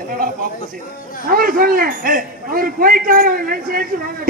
என்னடா பாப்பா செய்த அவர் சொல்ல அவர் போயிட்டாரு. அவர் நினைச்சு வாங்க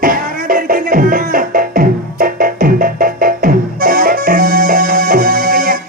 யாராவது இருக்கீங்களா?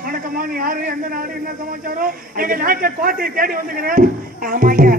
வணக்கம்மா. நீ யாரு, எந்த நாடு, என்ன சமாச்சாரம்? எங்க நாட்டை கோட்டையை தேடி வந்துக்கிறேன். ஆமா ஐயா,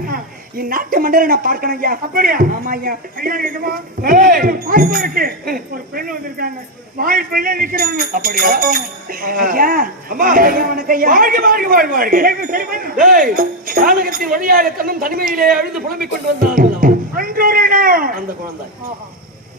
இந்நாட்டு மண்டல நான் பார்க்கணும் ஐயா. அப்படியா? ஆமா ஐயா. ஐயா என்னமா பார்ப்பதற்கு ஒரு பெண் வந்திருக்காங்க. வாய் பெண்ணே நிக்கிறாங்க. அப்படியா? ஐயா அம்மா வணக்கம் ஐயா. வாழ்க வாழ்க வாழ்க வாழ்க. எனக்கு தெரியுமா? டேய், கானகத்தின் வழியாக கண்ணும் தனிமையிலே அழுது புலம்பிக் கொண்டு வந்தார்கள் அன்றொரு அந்த குழந்தை.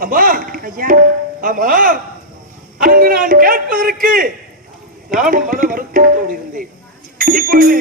அம்மா ஐயா. ஆமா, அங்கு நான் கேட்பதற்கு நானும் மன வருத்தத்தோடு இருந்தேன். இப்பொழுது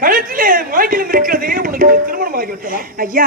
கழுத்திலே மாங்கிலம் இருக்கிறதே, உனக்கு திருமணம் ஆகிவிட்டதா? ஐயா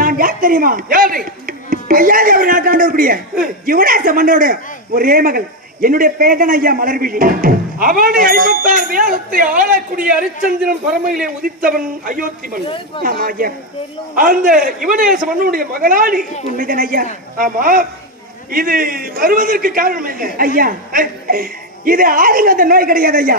நான் யார் தெரியுமா? யாரு? ஐயா அவர் நாட்டாண்டக்கூடிய யுவராஜ மன்னோட ஒரே மகள். என்னுடைய பேதன் ஐயா மலர்விழி. அவனை 56 வேதத்தை ஆளக்கூடிய அரிச்சந்திரன் பரமையிலே உதித்தவன் அயோத்தி மன்னன். ஆமா ஐயா. அந்த யுவனேச மன்னனுடைய மகளாடி. உண்மைதான் ஐயா. ஆமா, இது வருவதற்கு காரணம் என்ன ஐயா? இது ஆதியில் வந்த நோய் கிடையாது ஐயா,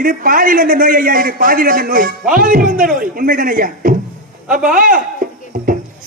இது பாதியில் வந்த நோய் ஐயா. இது பாதியில் வந்த நோய். பாதியில் வந்த நோய். உண்மைதான் ஐயா. அப்பா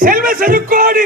செல்வ செருக்கோடு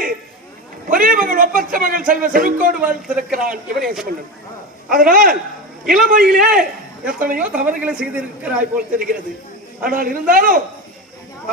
ஒரே மகள், ஒப்பற்ற மகள் செல்வ செருக்கோடு வாழ்த்திருக்கிறான் யுவனேச மன்னன். அதனால் இளமையிலே எத்தனையோ தவறுகளை செய்திருக்கிறாய் போல் தெரிகிறது. ஆனால் இருந்தாலும்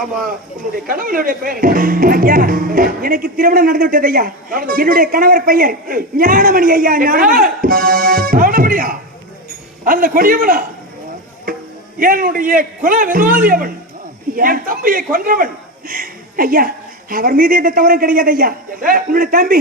ஆமா, உன்னுடைய கணவனுடைய பெயர் ஐயா? எனக்கு திருமணம் நடந்து விட்டது ஐயா. என்னுடைய கணவர் பெயர் ஞானமணி ஐயா. ஞானமணியா? அந்த கொடியவனா? என்னுடைய குல விரோதி அவன். என் தம்பியை கொன்றவன் ஐயா. அவர் மீது எந்த தவறும் கிடையாது ஐயா. உன்னுடைய தம்பி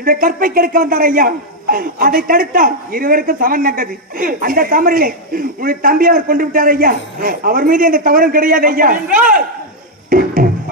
இந்த கற்பை கெடுக்க வந்தார் ஐயா. அதை தடுத்தால் இருவருக்கும் சமன் நடந்தது. அந்த தவறிலே உன்னுடைய தம்பி அவர் கொண்டு விட்டார் ஐயா. அவர் மீது எந்த தவறும் கிடையாது ஐயா.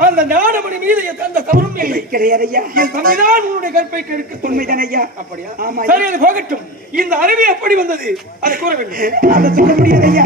அந்த ஞானமணி மீது எந்த தவறும் இல்லை. கிடையாது ஐயா. என் தம்பிதான் உன்னுடைய கற்பை கெடுக்க. உண்மைதான் ஐயா. அப்படியா? ஆமா. சரி, அது போகட்டும். இந்த அறிவு எப்படி வந்தது அதை கூற வேண்டும். அதை சொல்ல முடியாது ஐயா.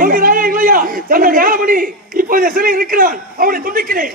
சொல்கிறாயா இல்லையா? அந்த ஞானமணி இப்போது சிறை இருக்கிறான். அவனை துண்டிக்கிறேன்.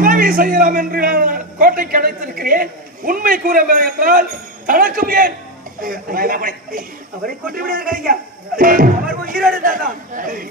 உதவி செய்யலாம் என்று நான் கோட்டைக்கு அழைத்திருக்கிறேன். உண்மை கூற என்றால் தனக்கும் ஏன் அவரை கொண்டு விடுவதற்கு ஐயா. அவர் உயிரோடு தான்.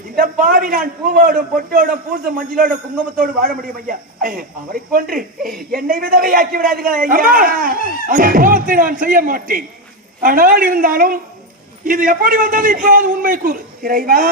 இந்த பாவி நான் பூவோடும் பொட்டோடும் பூச மஞ்சளோட குங்குமத்தோடு வாழ முடியும் ஐயா. அவரை கொன்று என்னை விதவையாக்கி விடாதீர்கள் ஐயா. அந்த கோபத்தை நான் செய்ய மாட்டேன். ஆனால் இருந்தாலும் இது எப்படி வந்தது? இப்போது உண்மை கூறு. இறைவா,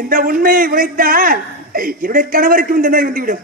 இந்த உண்மையை உரைத்தால் என்னுடைய கணவருக்கும் இந்த நோய் வந்துவிடும்.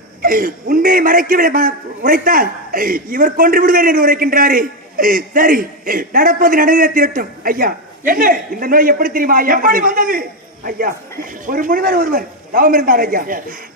உண்மையை மறைக்க உரைத்தால் இவர் கொன்று விடுவேன் என்று உரைக்கின்றாரே. சரி, நடப்பது நடந்தேறட்டும் ஐயா. என்ன இந்த நோய் எப்படி தெரியுமா ஐயா? எப்படி வந்தது ஐயா? ஒரு முனிவர் ஒருவர் தவம் இருந்தார் ஐயா.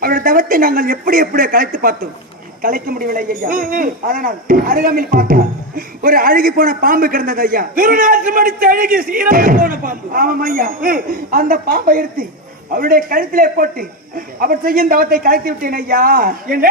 அவருடைய தவத்தை நாங்கள் எப்படி கலைத்து பார்த்தோம். கலைக்க முடியவில்லை ஐயா. அதனால் அருகாமையில் பார்த்தால் ஒரு அழுகி போன பாம்பு கிடந்தது ஐயா. திருநாற்றம் அடித்து அழுகி சீராக போன பாம்பு. ஆமாம் ஐயா. அந்த பாம்பை எடுத்து அவருடைய கழுத்திலே போட்டு அவர் செய்யும் தவத்தை கலைத்து விட்டேன் ஐயா. என்ன?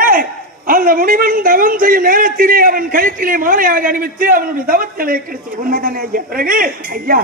அந்த முனிவன் தவம் செய்யும் நேரத்திலே அவன் கயிற்றிலே மாலையாக அணிவித்து அவனுடைய தவத்திலே கிடைத்து. உண்மைதானே ஐயா? பிறகு ஐயா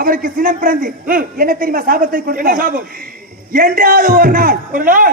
அவருக்கு சினம் பிறந்து என்ன தெரியுமா சாபத்தை கொடுத்த? சாபம்? என்றாவது ஒரு நாள்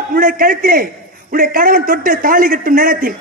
உன்னுடைய கழுத்திலே உன்னுடைய கணவன் தொட்டு தாலி கட்டும் நேரத்தில்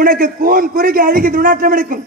உனக்கு கூன் குறுகி அழுகி துர்நாற்றம் எடுக்கும்,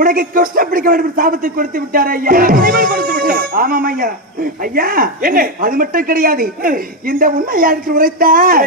உனக்கு கஷ்டம் பிடிக்க வேண்டும் சாபத்தை கொடுத்து விட்டார் ஐயா. ஆமாம் ஐயா. ஐயா என்ன? அது மட்டும் கிடையாது. இந்த உண்மை எனக்கு உரைத்தால்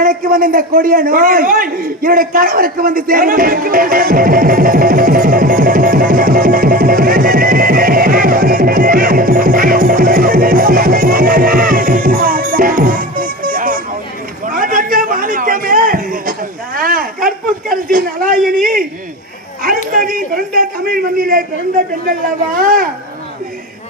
எனக்கு வந்து இந்த கொடிய நோய் என்னுடைய கணவருக்கு வந்து சேரும். கற்பு கருத்தின் அலாயினி அருந்ததி பிறந்த தமிழ் மண்ணிலே பிறந்த பெண்ணல்லவா.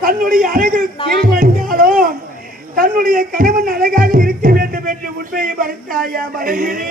தன்னுடைய அழகு தீர்மானித்தாலும் தன்னுடைய கணவன் அழகாக இருக்க வேண்டும் என்று உண்மையை மறைத்தாயா மலர்விழி?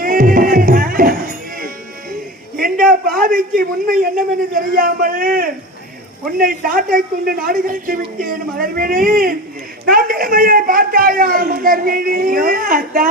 என்ற பாவிக்கு உண்மை என்னவென்று தெரியாமல் உன்னை சாட்டை கொண்டு நாடு கழித்து விட்டேன் மலர்விழி. நம் நிலைமையை பார்த்தாயா மலர்விழி? அத்தா,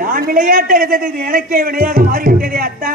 நான் விளையாட்டு எனக்கே விளையாக மாறிவிட்டதே அத்தா.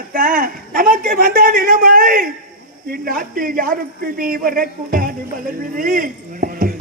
அத்தா, நமக்கு வந்த நிலைமை இந்நாட்டில் யாருக்குமே வரக்கூடாது மலர்விழி.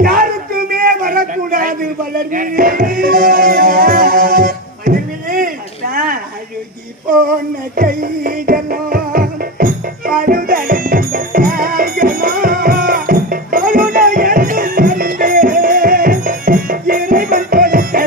யாருக்குமே வரக்கூடாது மலர்விழி. மலர்விழி, அழுகி போன கைகளாம் பழுதடைந்த கால்களாம் கருணை என்னும் அன்பே இறைவன் கொடுத்த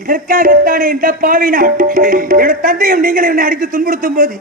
இதற்காகத்தானே இந்த பாவினான் என்னோட தந்தையும் நீங்கள் என்னை அடித்து துன்புறுத்தும் போது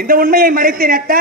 இந்த உண்மையை மறைத்தேன் அத்தா.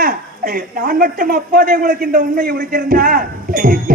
நான் மட்டும் அப்போதே உங்களுக்கு இந்த உண்மையை உரைத்திருந்தா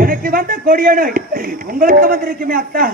எனக்கு வந்த கொடிய நோய் உங்களுக்கு வந்திருக்குமே அத்தா.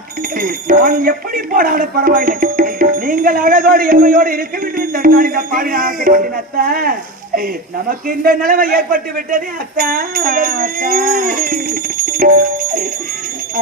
நான் எப்படி போனாலும் பரவாயில்லை, நீங்கள் அழகோடு என்மையோடு இருக்க வேண்டும். நான் இந்த பாவினான் ஆசைப்பட்டேன் அத்தா. நமக்கு இந்த நிலைமை ஏற்பட்டு விட்டது அத்தா.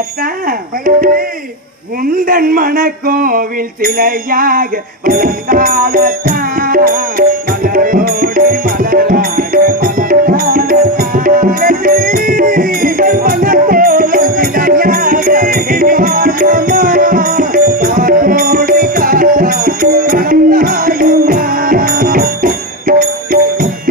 அத்தா உந்தன் மனக்கோவில் சிலையாக வளர்ந்தாலத்தான் மலரோடு மலராக